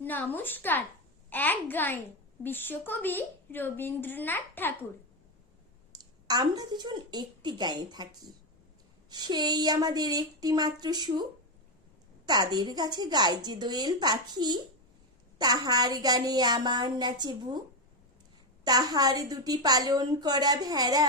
নমস্কার। এক গায়ে বিশ্বকবি রবীন্দ্রনাথ ঠাকুর। আমরা দুজন একটি গায়ে থাকি, সেই আমাদের একটি মাত্র সুখ। তাদের কাছে গায় যে দোয়েল পাখি, তাহার গানে আমার নাচে বুক। তাহার দুটি পালন করা ভেড়া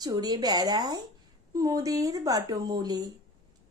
চড়ে বেড়ায় মোদের বটমূলে।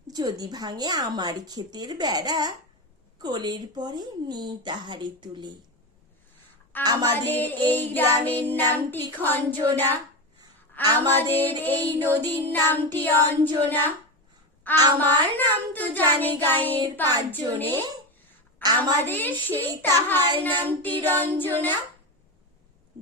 যদি ভাঙে আমার ক্ষেতের বেড়া, কোলের পরে নি তাহারে তুলে। আমাদের এই গ্রামের নামটি খঞ্জনা, আমাদের এই নদীর নামটি অঞ্জনা। আমার নাম তো জানে গাঁয়ের পাঁচজনে, আমাদের সেই তাহার নামটি রঞ্জনা।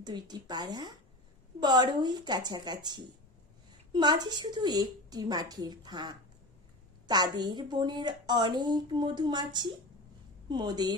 দুইটি পাড়া বড়ই কাছাকাছি, মাঝে শুধু একটি মাঠের ফাঁক। তাদের বনের অনেক মধুমাছি, মোদের